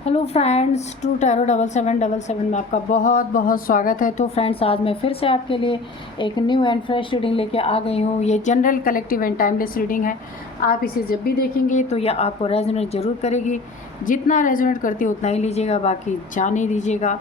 Hello friends, to tarot 7777 में आपका बहुत बहुत स्वागत है। तो फ्रेंड्स, आज मैं फिर से आपके लिए एक न्यू एंड फ्रेश रीडिंग लेके आ गई हूँ। ये general, collective and timeless reading है। आप इसे जब भी देखेंगे तो यह आपको रेजोनेट ज़रूर करेगी। जितना रेजोनेट करती है उतना ही लीजिएगा, बाकी जाने दीजिएगा।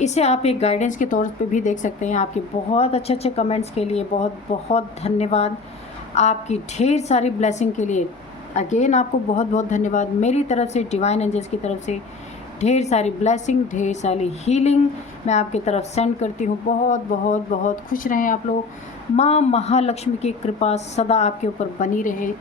इसे आप एक गाइडेंस के तौर पे भी देख सकते हैं। आपके बहुत अच्छे अच्छे कमेंट्स के लिए बहुत बहुत धन्यवाद। आपकी ढेर सारी ब्लेसिंग के लिए अगेन आपको बहुत बहुत धन्यवाद। मेरी तरफ से, डिवाइन एंजल्स की तरफ से ढेर सारी ब्लेसिंग, ढेर सारी हीलिंग मैं आपकी तरफ सेंड करती हूँ। बहुत बहुत बहुत खुश रहें आप लोग। माँ महालक्ष्मी की कृपा सदा आपके ऊपर बनी रहे,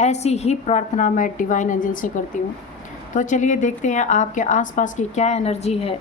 ऐसी ही प्रार्थना मैं डिवाइन एंजल से करती हूँ। तो चलिए देखते हैं आपके आसपास की क्या एनर्जी है,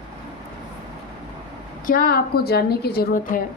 क्या आपको जानने की ज़रूरत है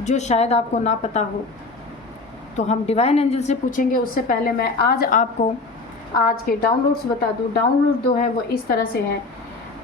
जो शायद आपको ना पता हो। तो हम डिवाइन एंजल से पूछेंगे। उससे पहले मैं आज आपको आज के डाउनलोड्स बता दूं। डाउनलोड जो है वो इस तरह से हैं।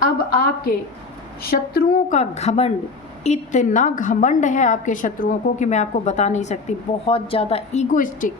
अब आपके शत्रुओं का घमंड, इतना घमंड है आपके शत्रुओं को कि मैं आपको बता नहीं सकती। बहुत ज़्यादा ईगोइस्टिक,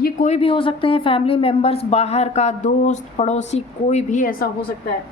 ये कोई भी हो सकते हैं, फैमिली मेम्बर्स, बाहर का दोस्त, पड़ोसी, कोई भी ऐसा हो सकता है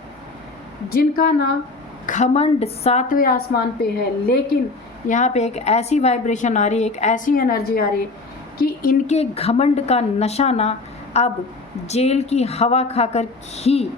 जिनका ना घमंड 7वें आसमान पे है। लेकिन यहाँ पे एक ऐसी वाइब्रेशन आ रही है, एक ऐसी एनर्जी आ रही है कि इनके घमंड का नशा ना अब जेल की हवा खाकर ही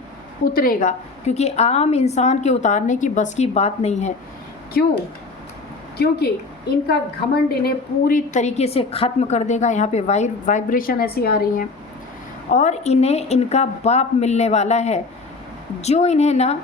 उतरेगा, क्योंकि आम इंसान के उतारने की बस की बात नहीं है। क्यों? क्योंकि इनका घमंड इन्हें पूरी तरीके से ख़त्म कर देगा। यहाँ पे वाइब्रेशन ऐसी आ रही हैं और इन्हें इनका बाप मिलने वाला है, जो इन्हें ना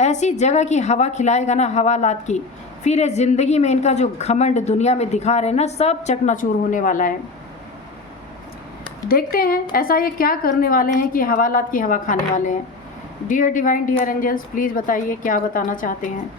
ऐसी जगह की हवा खिलाएगा ना, हवालात की। फिर ये ज़िंदगी में इनका जो घमंड दुनिया में दिखा रहे हैं ना, सब चकनाचूर होने वाला है। देखते हैं ऐसा ये क्या करने वाले हैं कि हवालात की हवा खाने वाले हैं। Dear divine, dear angels, please बताइए क्या बताना चाहते हैं।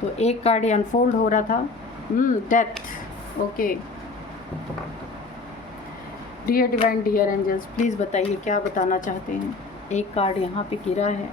तो एक कार्ड ये अनफोल्ड हो रहा था, death. Okay, dear divine, dear angels, please बताइए क्या बताना चाहते हैं। एक कार्ड यहाँ पे गिरा है,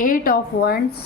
8 ऑफ वॉन्ड्स,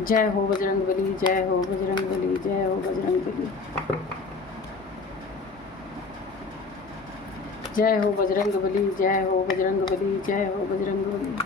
जय हो बजरंगबली, जय हो बजरंगबली, जय हो बजरंगबली, जय हो बजरंगबली, जय हो बजरंगबली, जय हो बजरंगबली,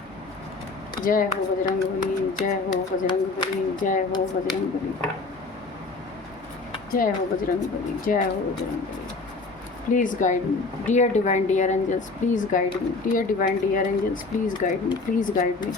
जय हो बजरंगबली, जय हो बजरंगबली, जय हो बजरंगबली, जय हो बजरंगबली, जय हो Bajrangbali. Please guide me dear divine, dear angels, please guide me dear divine, dear angels, please guide me, please guide me.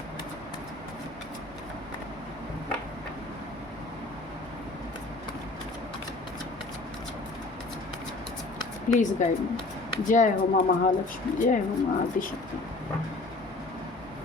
Please guide me. जय हो माँ महालक्ष्मी, जय हो माँ आदिशक्ति,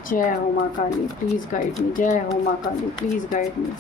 जय हो माँ काली, प्लीज़ गाइड मी। जय हो माँ काली, प्लीज़ गाइड मी।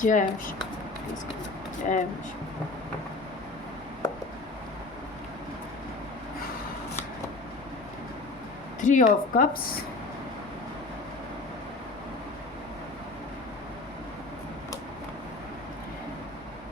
जय हो शिव, प्लीज़ गाइड, जय हो Shiva. Three of cups,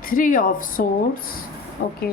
three of swords, okay,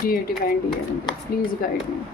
dear divine, dear angels, please guide me.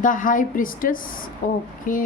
The high priestess, okay,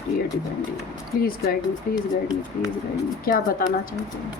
dear divine, dear, please guide me, please guide me, please guide me. क्या बताना चाहते हैं?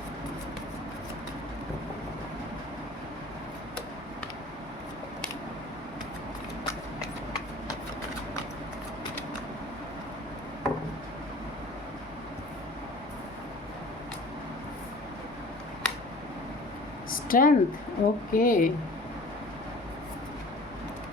Strength, okay,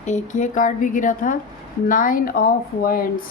एक ये card भी गिरा था, 9 of wands,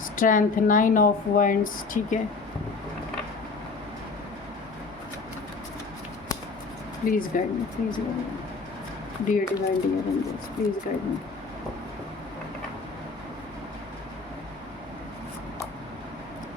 strength, 9 of wands, ठीक है। Please guide me, please guide me, dear divine, dear angels, please guide me.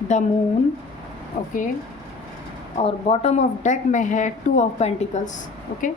The moon, okay, और बॉटम ऑफ डेक में है 2 of pentacles, okay.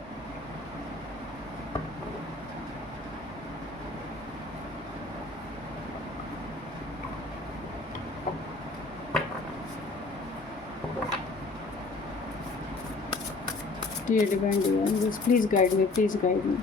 Dear divine angels, please guide me, please guide me,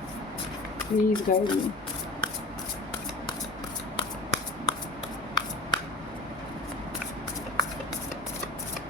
please guide me.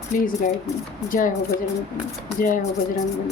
Please guide me. जय हो बजरंग, जय हो Bajrang.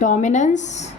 Dominance,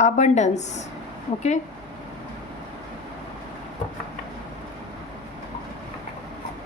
abundance, okay.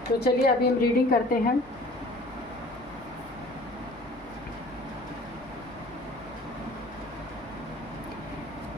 तो चलिए अभी हम रीडिंग करते हैं।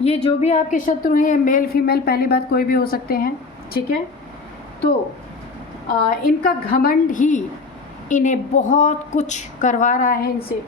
ये जो भी आपके शत्रु हैं, ये मेल फीमेल, पहली बात कोई भी हो सकते हैं, ठीक है। तो इनका घमंड ही इन्हें बहुत कुछ करवा रहा है इनसे।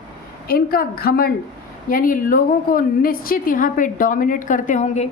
इनका घमंड यानी लोगों को निश्चित यहाँ पे डोमिनेट करते होंगे।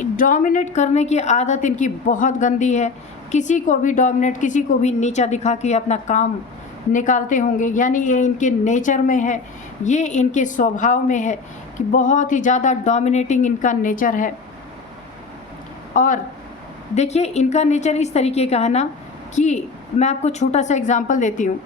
डोमिनेट करने की आदत इनकी बहुत गंदी है। किसी को भी डोमिनेट, किसी को भी नीचा दिखा के अपना काम निकालते होंगे। यानी ये इनके नेचर में है, ये इनके स्वभाव में है कि बहुत ही ज़्यादा डोमिनेटिंग इनका नेचर है। और देखिए इनका नेचर इस तरीके का है ना कि मैं आपको छोटा सा एग्जांपल देती हूँ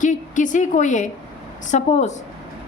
कि किसी को ये सपोज़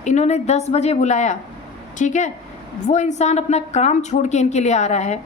इन्होंने 10 बजे बुलाया, ठीक है, वो इंसान अपना काम छोड़ के इनके लिए आ रहा है,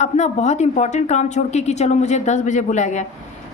अपना बहुत इम्पॉर्टेंट काम छोड़ के कि चलो मुझे 10 बजे बुलाया गया,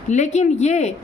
लेकिन ये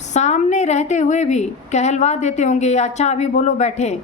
सामने रहते हुए भी कहलवा देते होंगे या अच्छा अभी बोलो बैठे,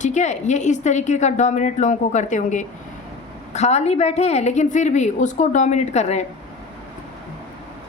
ठीक है। ये इस तरीके का डोमिनेट लोगों को करते होंगे। खाली बैठे हैं लेकिन फिर भी उसको डोमिनेट कर रहे हैं।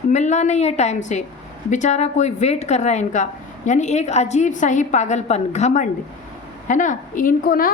मिलना नहीं है टाइम से, बेचारा कोई वेट कर रहा है इनका। यानी एक अजीब सा ही पागलपन, घमंड है ना इनको ना।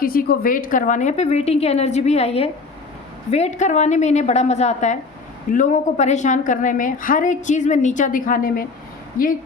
किसी को वेट करवाने, यहाँ पे वेटिंग की एनर्जी भी आई है। वेट करवाने में इन्हें बड़ा मज़ा आता है, लोगों को परेशान करने में, हर एक चीज़ में नीचा दिखाने में। ये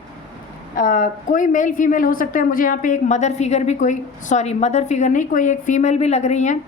कोई मेल फीमेल हो सकता है। मुझे यहाँ पे एक मदर फिगर भी, कोई सॉरी मदर फिगर नहीं, कोई एक फ़ीमेल भी लग रही हैं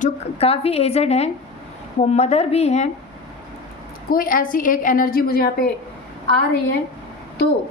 जो काफ़ी एजड हैं, वो मदर भी हैं। कोई ऐसी एक एनर्जी मुझे यहाँ पे आ रही है। तो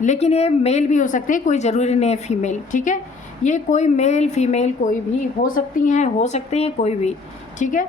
लेकिन ये मेल भी हो सकते हैं, कोई ज़रूरी नहीं है फीमेल, ठीक है। ये कोई मेल फीमेल कोई भी हो सकती हैं, हो सकते हैं कोई भी, ठीक है।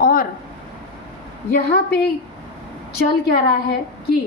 और यहाँ पे चल क्या रहा है कि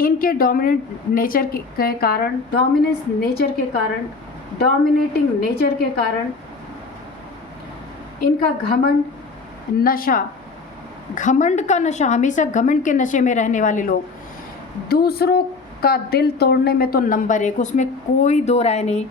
इनके डोमिनेंट नेचर के कारण, डोमिनेंस नेचर के कारण, डोमिनेटिंग नेचर के कारण इनका घमंड, नशा, घमंड का नशा, हमेशा घमंड के नशे में रहने वाले लोग दूसरों का दिल तोड़ने में तो नंबर 1, उसमें कोई दो राय नहीं।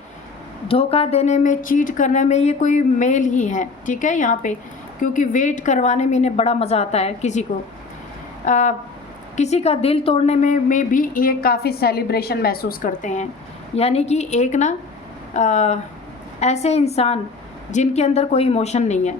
धोखा देने में, चीट करने में ये कोई मेल ही है, ठीक है यहाँ पे, क्योंकि वेट करवाने में इन्हें बड़ा मज़ा आता है। किसी को किसी का दिल तोड़ने में भी ये काफ़ी सेलिब्रेशन महसूस करते हैं। यानी कि एक ना ऐसे इंसान जिनके अंदर कोई इमोशन नहीं है,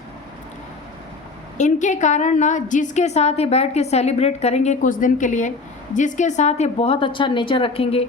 इनके कारण ना जिसके साथ ये बैठ के सेलिब्रेट करेंगे कुछ दिन के लिए, जिसके साथ ये बहुत अच्छा नेचर रखेंगे,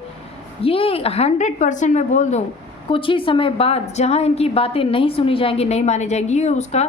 ये 100% मैं बोल दूँ कुछ ही समय बाद जहाँ इनकी बातें नहीं सुनी जाएंगी, नहीं मानी जाएंगी, ये उसका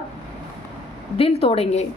दिल तोड़ेंगे,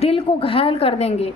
दिल को घायल कर देंगे,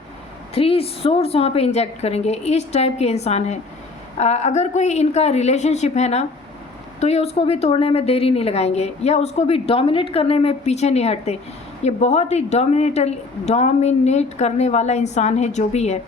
3 सोर्स वहाँ पे इंजेक्ट करेंगे। इस टाइप के इंसान हैं। अगर कोई इनका रिलेशनशिप है ना तो ये उसको भी तोड़ने में देरी नहीं लगाएंगे या उसको भी डोमिनेट करने में पीछे नहीं हटते। ये बहुत ही डोमिनेट करने वाला इंसान है जो भी है।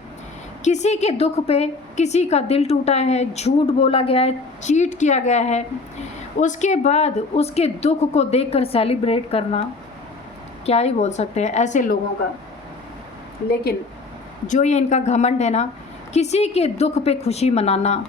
किसी के दुख पे किसी का दिल टूटा है, झूठ बोला गया है, चीट किया गया है, उसके बाद उसके दुख को देखकर सेलिब्रेट करना, क्या ही बोल सकते हैं ऐसे लोगों का। लेकिन जो ये इनका घमंड है ना, किसी के दुख पे खुशी मनाना,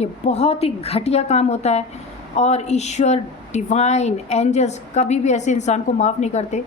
ये बहुत ही घटिया काम होता है। और ईश्वर, डिवाइन एंजल्स कभी भी ऐसे इंसान को माफ़ नहीं करते।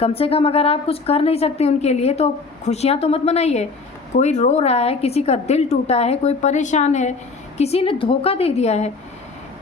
कम से कम अगर आप कुछ कर नहीं सकते उनके लिए तो खुशियाँ तो मत मनाइए। कोई रो रहा है, किसी का दिल टूटा है, कोई परेशान है, किसी ने धोखा दे दिया है,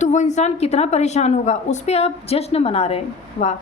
तो वो इंसान कितना परेशान होगा, उस पर आप जश्न मना रहे हैं। वाह,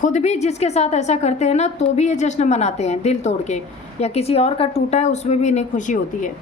खुद भी जिसके साथ ऐसा करते हैं ना तो भी ये जश्न मनाते हैं दिल तोड़ के, या किसी और का टूटा है उसमें भी इन्हें खुशी होती है।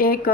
एक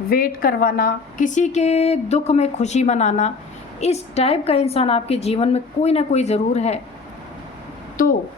वेट करवाना, किसी के दुख में खुशी मनाना, इस टाइप का इंसान आपके जीवन में कोई ना कोई ज़रूर है। तो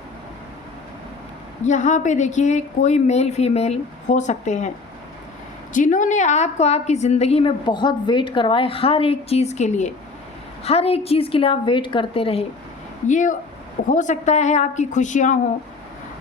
यहाँ पे देखिए कोई मेल फीमेल हो सकते हैं। जिन्होंने आपको आपकी ज़िंदगी में बहुत वेट करवाए, हर एक चीज़ के लिए, हर एक चीज़ के लिए आप वेट करते रहे। ये हो सकता है आपकी खुशियाँ हों,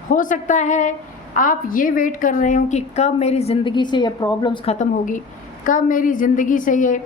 हो सकता है आप ये वेट कर रहे हो कि कब मेरी ज़िंदगी से ये प्रॉब्लम्स ख़त्म होगी, कब मेरी ज़िंदगी से ये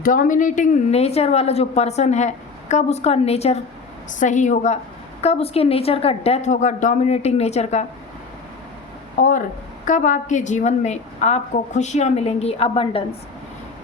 डोमिनेटिंग नेचर वाला जो पर्सन है, कब उसका नेचर सही होगा, कब उसके नेचर का डेथ होगा, डोमिनेटिंग नेचर का, और कब आपके जीवन में आपको खुशियाँ मिलेंगी, अबंडेंस।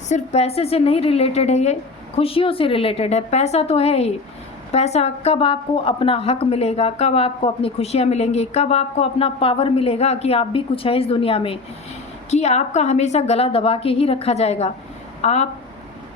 सिर्फ पैसे से नहीं रिलेटेड है, ये खुशियों से रिलेटेड है। पैसा तो है ही, पैसा कब आपको अपना हक मिलेगा, कब आपको अपनी खुशियाँ मिलेंगी, कब आपको अपना पावर मिलेगा कि आप भी कुछ है इस दुनिया में, कि आपका हमेशा गला दबा के ही रखा जाएगा। आप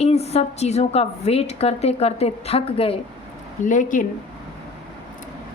इन सब चीज़ों का वेट करते करते थक गए, लेकिन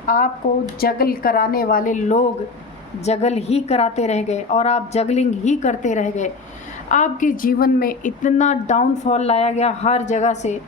आपको जगल कराने वाले लोग जगल ही कराते रह गए और आप जगलिंग ही करते रह गए। आपके जीवन में इतना डाउनफॉल लाया गया हर जगह से।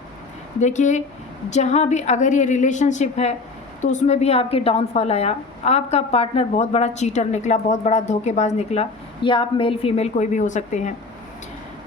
देखिए, जहाँ भी अगर ये रिलेशनशिप है तो उसमें भी आपके डाउनफॉल आया। आपका पार्टनर बहुत बड़ा चीटर निकला, बहुत बड़ा धोखेबाज निकला, या आप मेल फीमेल कोई भी हो सकते हैं।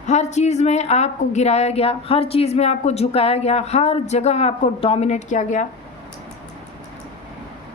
हर चीज़ में आपको गिराया गया, हर चीज़ में आपको झुकाया गया, हर जगह आपको डोमिनेट किया गया,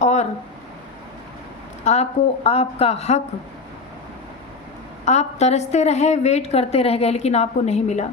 और आपको आपका हक, आप तरसते रहे, वेट करते रह गए, लेकिन आपको नहीं मिला।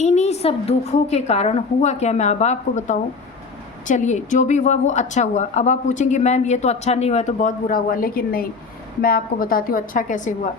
इन्हीं सब दुखों के कारण हुआ क्या, मैं अब आपको बताऊं। चलिए, जो भी हुआ वो अच्छा हुआ। अब आप पूछेंगे मैम ये तो अच्छा नहीं हुआ, तो बहुत बुरा हुआ, लेकिन नहीं, मैं आपको बताती हूँ अच्छा कैसे हुआ।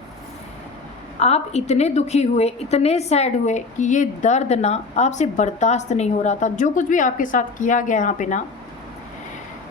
आप इतने दुखी हुए, इतने सैड हुए कि ये दर्द ना आपसे बर्दाश्त नहीं हो रहा था। जो कुछ भी आपके साथ किया गया यहाँ पे ना,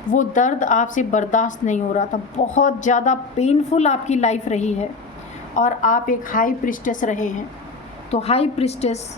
वो दर्द आपसे बर्दाश्त नहीं हो रहा था। बहुत ज़्यादा पेनफुल आपकी लाइफ रही है, और आप एक हाई प्रिस्टेस रहे हैं। तो हाई प्रिस्टेस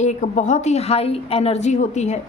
एक बहुत ही हाई एनर्जी होती है।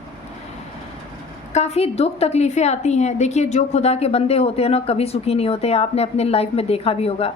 काफ़ी दुख तकलीफ़ें आती हैं। देखिए, जो खुदा के बंदे होते हैं ना, कभी सुखी नहीं होते। आपने अपने लाइफ में देखा भी होगा,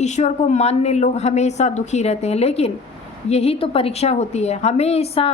ईश्वर को मानने लोग हमेशा दुखी रहते हैं, लेकिन यही तो परीक्षा होती है। हमेशा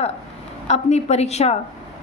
अपनी परीक्षा,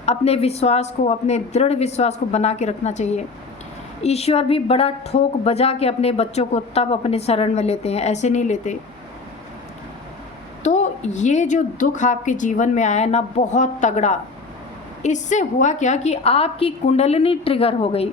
अपने विश्वास को, अपने दृढ़ विश्वास को बना के रखना चाहिए। ईश्वर भी बड़ा ठोक बजा के अपने बच्चों को तब अपने शरण में लेते हैं, ऐसे नहीं लेते। तो ये जो दुख आपके जीवन में आया ना, बहुत तगड़ा, इससे हुआ क्या कि आपकी कुंडलिनी ट्रिगर हो गई।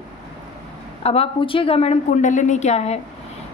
अब आप पूछिएगा मैडम कुंडलिनी क्या है?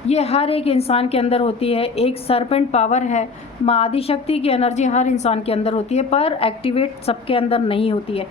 ये हर एक इंसान के अंदर होती है। एक सरपेंट पावर है, माँ आदिशक्ति की एनर्जी हर इंसान के अंदर होती है, पर एक्टिवेट सबके अंदर नहीं होती है।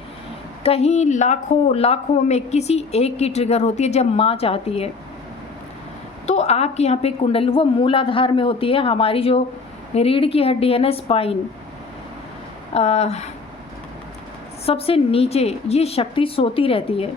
कहीं लाखों लाखों में किसी एक की ट्रिगर होती है जब माँ चाहती है। तो आपके यहाँ पे कुंडली वो मूलाधार में होती है। हमारी जो रीढ़ की हड्डी है ना, स्पाइन, सबसे नीचे ये शक्ति सोती रहती है।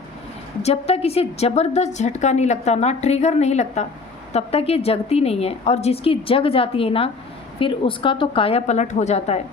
जब तक इसे ज़बरदस्त झटका नहीं लगता ना, ट्रिगर नहीं लगता, तब तक ये जगती नहीं है। और जिसकी जग जाती है ना, फिर उसका तो काया पलट हो जाता है।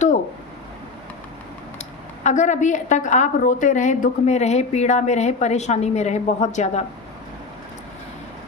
तो अगर अभी तक आप रोते रहे, दुख में रहे, पीड़ा में रहे, परेशानी में रहे, बहुत ज़्यादा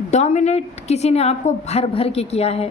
डोमिनेट किसी ने आपको भर भर के किया है,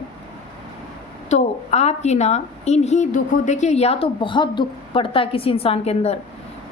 तो आपकी ना इन्हीं दुखों, देखिए, या तो बहुत दुख पड़ता है किसी इंसान के अंदर,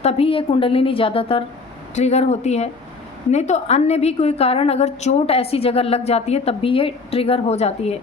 तभी ये कुंडलिनी ज़्यादातर ट्रिगर होती है। नहीं तो अन्य भी कोई कारण, अगर चोट ऐसी जगह लग जाती है तब भी ये ट्रिगर हो जाती है।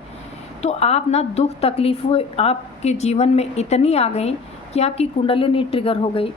तो आप ना दुख तकलीफ़ें आपके जीवन में इतनी आ गई कि आपकी कुंडलिनी ट्रिगर हो गई।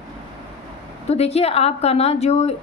तो देखिए, आपका ना जो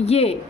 ये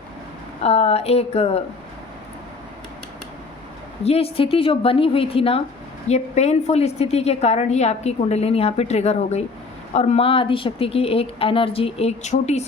ये स्थिति जो बनी हुई थी ना, ये पेनफुल स्थिति के कारण ही आपकी कुंडलिनी यहाँ पे ट्रिगर हो गई। और माँ आदिशक्ति की एक एनर्जी, एक छोटी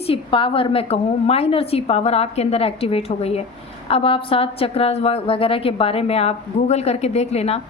सी पावर, मैं कहूँ माइनर सी पावर आपके अंदर एक्टिवेट हो गई है। अब आप 7 चक्रास वगैरह के बारे में आप गूगल करके देख लेना।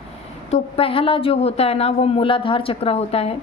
तो पहला जो होता है ना, वो मूलाधार चक्र होता है।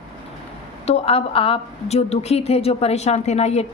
तो अब आप जो दुखी थे, जो परेशान थे ना, ये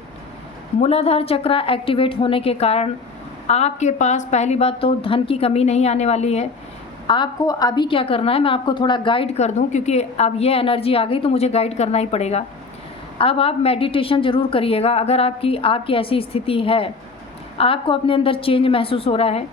मूलाधार चक्र एक्टिवेट होने के कारण आपके पास पहली बात तो धन की कमी नहीं आने वाली है। आपको अभी क्या करना है, मैं आपको थोड़ा गाइड कर दूं, क्योंकि अब ये एनर्जी आ गई तो मुझे गाइड करना ही पड़ेगा। अब आप मेडिटेशन ज़रूर करिएगा। अगर आपकी ऐसी स्थिति है, आपको अपने अंदर चेंज महसूस हो रहा है,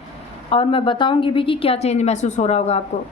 और मैं बताऊंगी भी कि क्या चेंज महसूस हो रहा होगा आपको।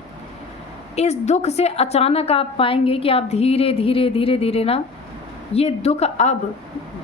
इस दुख से अचानक आप पाएंगे कि आप धीरे धीरे ना, ये दुख अब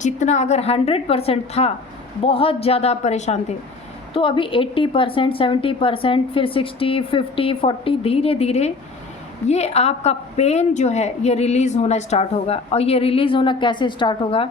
जितना अगर 100% था, बहुत ज़्यादा परेशान थे। तो अभी 80%, 70%, फिर 60, 50, 40, धीरे धीरे ये आपका पेन जो है ये रिलीज़ होना स्टार्ट होगा। और ये रिलीज़ होना कैसे स्टार्ट होगा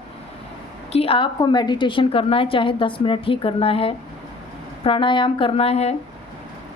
कि आपको मेडिटेशन करना है, चाहे 10 मिनट ही करना है, प्राणायाम करना है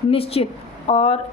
निश्चित, और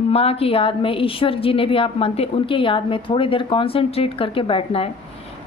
माँ की याद में, ईश्वर जिन्हें भी आप मानते उनके याद में थोड़ी देर कॉन्सेंट्रेट करके बैठना है।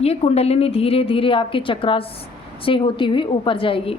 ये कुंडलिनी धीरे धीरे आपके चक्रास से होती हुई ऊपर जाएगी।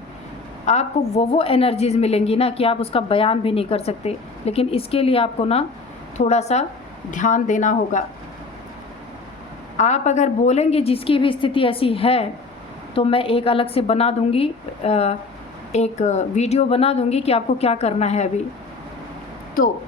आपको वो एनर्जीज़ मिलेंगी ना कि आप उसका बयान भी नहीं कर सकते, लेकिन इसके लिए आपको ना थोड़ा सा ध्यान देना होगा। आप अगर बोलेंगे जिसकी भी स्थिति ऐसी है तो मैं एक अलग से बना दूंगी, एक वीडियो बना दूंगी कि आपको क्या करना है अभी। तो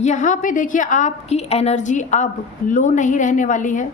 यहाँ पे देखिए आपकी एनर्जी अब लो नहीं रहने वाली है,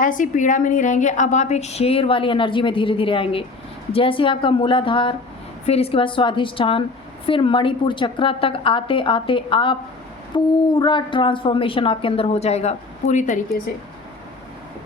ऐसी पीड़ा में नहीं रहेंगे। अब आप एक शेर वाली एनर्जी में धीरे धीरे आएंगे। जैसे आपका मूलाधार, फिर इसके बाद स्वाधिष्ठान, फिर मणिपुर चक्र तक आते आते आप पूरा ट्रांसफॉर्मेशन आपके अंदर हो जाएगा पूरी तरीके से,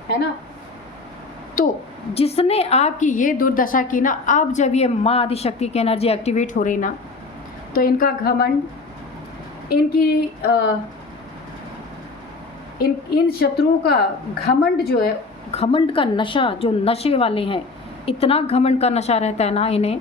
है ना। तो जिसने आपकी ये दुर्दशा की ना, अब जब ये माँ आदिशक्ति की एनर्जी एक्टिवेट हो रही ना, तो इनका घमंड, इनकी इन शत्रुओं का घमंड जो है, घमंड का नशा, जो नशे वाले हैं, इतना घमंड का नशा रहता है ना इन्हें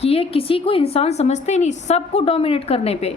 कि ये किसी को इंसान समझते ही नहीं, सबको डोमिनेट करने पे।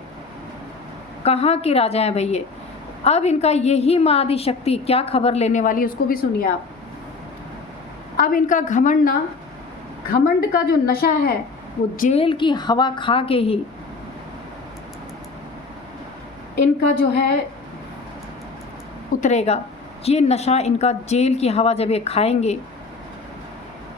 कहाँ के राजा हैं भाई ये। अब इनका यही माँ आदिशक्ति क्या खबर लेने वाली है उसको भी सुनिए आप। अब इनका घमंड ना, घमंड का जो नशा है वो जेल की हवा खा के ही इनका जो है उतरेगा। ये नशा इनका जेल की हवा जब ये खाएंगे,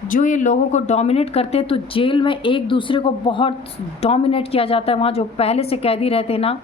जो ये लोगों को डोमिनेट करते हैं, तो जेल में एक दूसरे को बहुत डोमिनेट किया जाता है। वहाँ जो पहले से कैदी रहते हैं ना,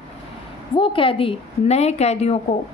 वो कैदी नए कैदियों को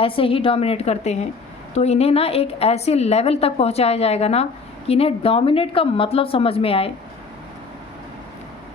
ऐसे ही डोमिनेट करते हैं। तो इन्हें ना एक ऐसे लेवल तक पहुँचाया जाएगा ना कि इन्हें डोमिनेट का मतलब समझ में आए,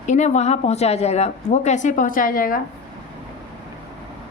इन्हें वहाँ पहुँचाया जाएगा। वो कैसे पहुँचाया जाएगा?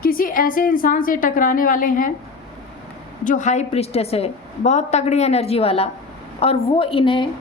किसी ऐसे इंसान से टकराने वाले हैं जो हाई प्रिस्टेस है, बहुत तगड़ी एनर्जी वाला, और वो इन्हें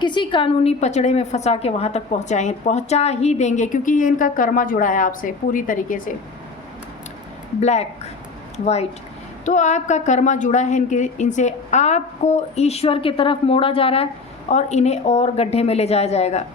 किसी कानूनी पचड़े में फंसा के वहाँ तक पहुँचा ही देंगे, क्योंकि ये इनका कर्मा जुड़ा है आपसे पूरी तरीके से। ब्लैक वाइट, तो आपका कर्मा जुड़ा है इनसे, आपको ईश्वर की तरफ मोड़ा जा रहा है और इन्हें और गड्ढे में ले जाया जाएगा।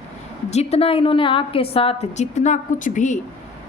जितना इन्होंने आपके साथ जितना कुछ भी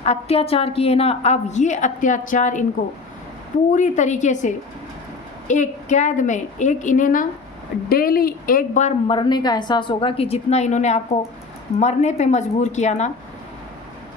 अत्याचार किए ना, अब ये अत्याचार इनको पूरी तरीके से एक कैद में, एक इन्हें ना डेली एक बार मरने का एहसास होगा कि जितना इन्होंने आपको मरने पे मजबूर किया ना,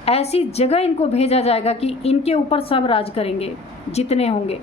ऐसी जगह इनको भेजा जाएगा कि इनके ऊपर सब राज करेंगे जितने होंगे,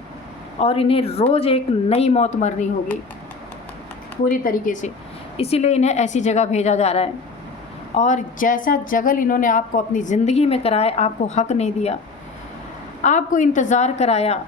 और इन्हें रोज़ एक नई मौत मरनी होगी पूरी तरीके से। इसीलिए इन्हें ऐसी जगह भेजा जा रहा है। और जैसा जगल इन्होंने आपको अपनी ज़िंदगी में कराया, आपको हक नहीं दिया, आपको इंतज़ार कराया,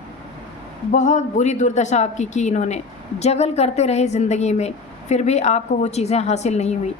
बहुत बुरी दुर्दशा आपकी की इन्होंने, जगल करते रहे ज़िंदगी में, फिर भी आपको वो चीज़ें हासिल नहीं हुई।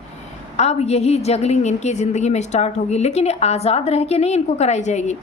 अब यही जगलिंग इनकी ज़िंदगी में स्टार्ट होगी, लेकिन ये आज़ाद रह के नहीं इनको कराई जाएगी।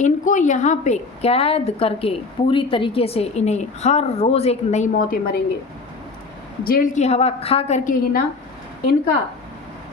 इनको यहाँ पे कैद करके पूरी तरीके से इन्हें हर रोज़ एक नई मौत ये मरेंगे। जेल की हवा खा करके ही ना इनका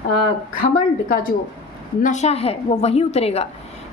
घमंड का जो नशा है वो वहीं उतरेगा,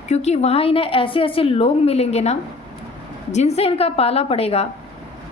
क्योंकि वहाँ इन्हें ऐसे ऐसे लोग मिलेंगे ना जिनसे इनका पाला पड़ेगा।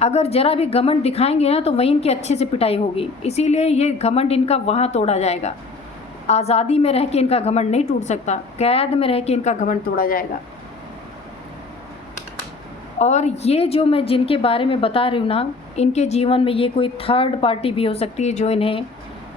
अगर ज़रा भी घमंड दिखाएंगे ना तो वहीं इनकी अच्छे से पिटाई होगी। इसीलिए ये घमंड इनका वहाँ तोड़ा जाएगा। आज़ादी में रह के इनका घमंड नहीं टूट सकता, कैद में रह के इनका घमंड तोड़ा जाएगा। और ये जो मैं जिनके बारे में बता रही हूँ ना, इनके जीवन में ये कोई थर्ड पार्टी भी हो सकती है जो इन्हें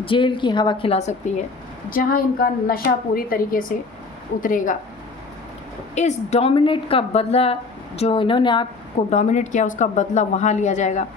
जेल की हवा खिला सकती है, जहाँ इनका नशा पूरी तरीके से उतरेगा। इस डोमिनेट का बदला, जो इन्होंने आपको डोमिनेट किया, उसका बदला वहाँ लिया जाएगा।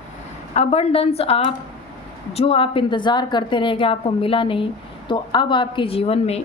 अबंडेंस जो आप इंतज़ार करते रह गए, आपको मिला नहीं, तो अब आपके जीवन में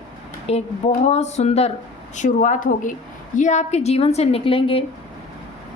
एक बहुत सुंदर शुरुआत होगी। ये आपके जीवन से निकलेंगे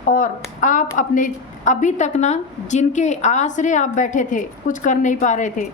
और आप अपने अभी तक ना जिनके आसरे आप बैठे थे, कुछ कर नहीं पा रहे थे,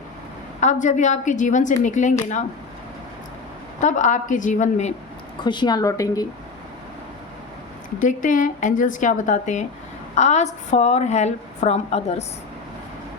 अब जब ये आपके जीवन से निकलेंगे ना, तब आपके जीवन में खुशियाँ लौटेंगी। देखते हैं एंजल्स क्या बताते हैं। Ask for help from others.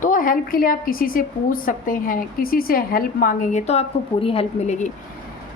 तो हेल्प के लिए आप किसी से पूछ सकते हैं, किसी से हेल्प मांगेंगे तो आपको पूरी हेल्प मिलेगी।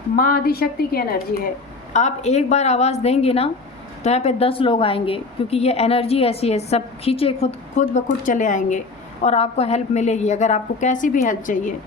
माँ आदिशक्ति की एनर्जी है, आप एक बार आवाज़ देंगे ना तो यहाँ पे 10 लोग आएंगे, क्योंकि ये एनर्जी ऐसी है, सब खींचे खुद ब खुद चले आएंगे और आपको हेल्प मिलेगी। अगर आपको कैसी भी हेल्प चाहिए,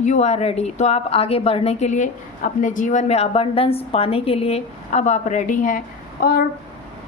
यू आर रेडी। तो आप आगे बढ़ने के लिए, अपने जीवन में अबंडेंस पाने के लिए अब आप रेडी हैं और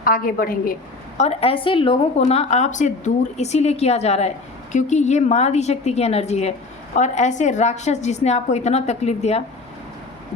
आगे बढ़ेंगे। और ऐसे लोगों को ना आपसे दूर इसीलिए किया जा रहा है क्योंकि ये माँ आदिशक्ति की एनर्जी है, और ऐसे राक्षस जिसने आपको इतना तकलीफ़ दिया,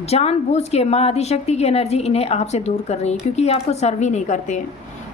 जानबूझ के माँ आदिशक्ति की एनर्जी इन्हें आपसे दूर कर रही है, क्योंकि ये आपको सर्व ही नहीं करते हैं।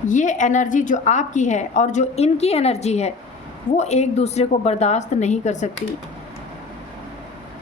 ये एनर्जी जो आपकी है और जो इनकी एनर्जी है वो एक दूसरे को बर्दाश्त नहीं कर सकती,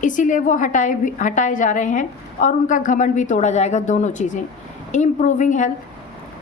इसीलिए वो हटाए जा रहे हैं और उनका घमंड भी तोड़ा जाएगा। दोनों चीज़ें। इम्प्रूविंग हेल्थ,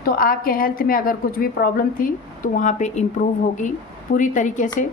तो आपके हेल्थ में अगर कुछ भी प्रॉब्लम थी तो वहाँ पे इम्प्रूव होगी पूरी तरीके से,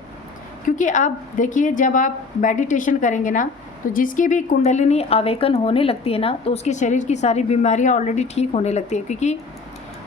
क्योंकि आप देखिए जब आप मेडिटेशन करेंगे ना तो जिसकी भी कुंडलिनी अवेकन होने लगती है ना तो उसके शरीर की सारी बीमारियाँ ऑलरेडी ठीक होने लगती है, क्योंकि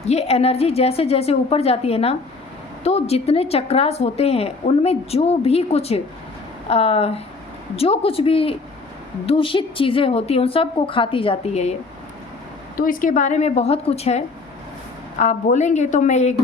ये एनर्जी जैसे जैसे ऊपर जाती है ना तो जितने चक्रास होते हैं उनमें जो कुछ भी दूषित चीज़ें होती हैं उन सब को खाती जाती है ये। तो इसके बारे में बहुत कुछ है, आप बोलेंगे तो मैं एक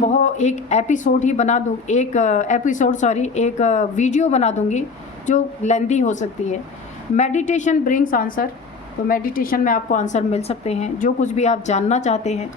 वीडियो बना दूंगी जो लेंदी हो सकती है। मेडिटेशन ब्रिंग्स आंसर, तो मेडिटेशन में आपको आंसर मिल सकते हैं, जो कुछ भी आप जानना चाहते हैं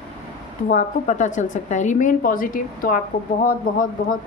तो वो आपको पता चल सकता है। रिमेन पॉजिटिव, तो आपको बहुत बहुत बहुत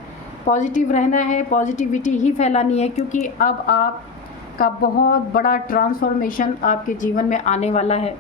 पॉजिटिव रहना है, पॉजिटिविटी ही फैलानी है, क्योंकि अब आपका बहुत बड़ा ट्रांसफॉर्मेशन आपके जीवन में आने वाला है।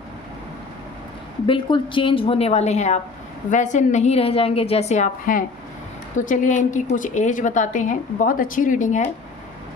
बिल्कुल चेंज होने वाले हैं आप, वैसे नहीं रह जाएंगे जैसे आप हैं। तो चलिए इनकी कुछ एज बताते हैं। बहुत अच्छी रीडिंग है।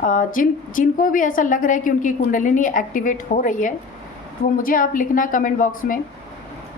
जिनको भी ऐसा लग रहा है कि उनकी कुंडलिनी एक्टिवेट हो रही है तो वो मुझे आप लिखना कमेंट बॉक्स में,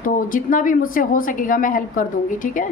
तो जितना भी मुझसे हो सकेगा मैं हेल्प कर दूंगी, ठीक है।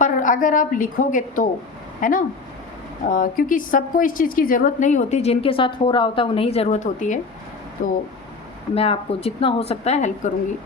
पर अगर आप लिखोगे तो, है ना, क्योंकि सबको इस चीज़ की ज़रूरत नहीं होती, जिनके साथ हो रहा होता है उन्हें ही ज़रूरत होती है, तो मैं आपको जितना हो सकता है हेल्प करूँगी।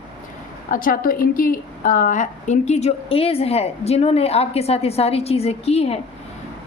अच्छा, तो इनकी जो एज है, जिन्होंने आपके साथ ये सारी चीज़ें की है,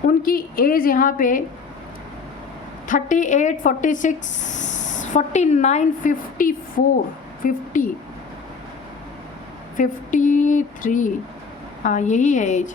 उनकी एज यहाँ पे 38, 46, 49, 54, 50, 53, हाँ यही है एज,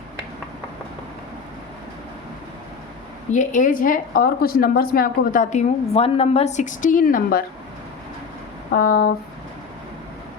ये एज है। और कुछ नंबर्स मैं आपको बताती हूँ। 1 number, 16 number,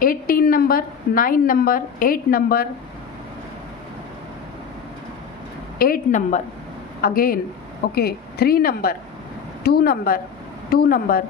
18 number, 9 number, 8 number, 8 number again, okay, 3 number, 2 number, 2 number,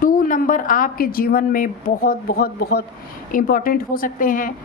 2 number आपके जीवन में बहुत बहुत बहुत इम्पोर्टेंट हो सकते हैं।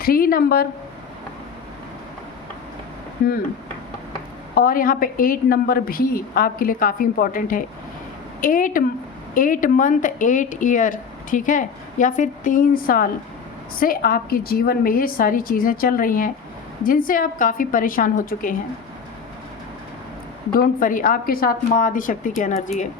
3 नंबर, और यहाँ पे 8 नंबर भी आपके लिए काफ़ी इम्पोर्टेंट है। 8 मंथ, 8 ईयर, ठीक है, या फिर 3 साल से आपके जीवन में ये सारी चीज़ें चल रही हैं जिनसे आप काफ़ी परेशान हो चुके हैं। डोंट वरी, आपके साथ माँ आदिशक्ति की एनर्जी है।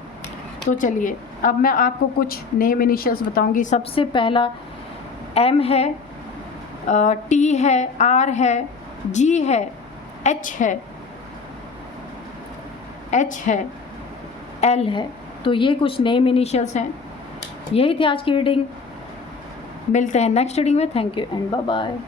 तो चलिए अब मैं आपको कुछ नेम इनिशियल्स बताऊंगी। सबसे पहला M है, T है, R है, G है, H है, L है। तो ये कुछ नेम इनिशियल्स हैं। यही थी आज की रीडिंग। मिलते हैं नेक्स्ट रीडिंग में। Thank you and bye bye.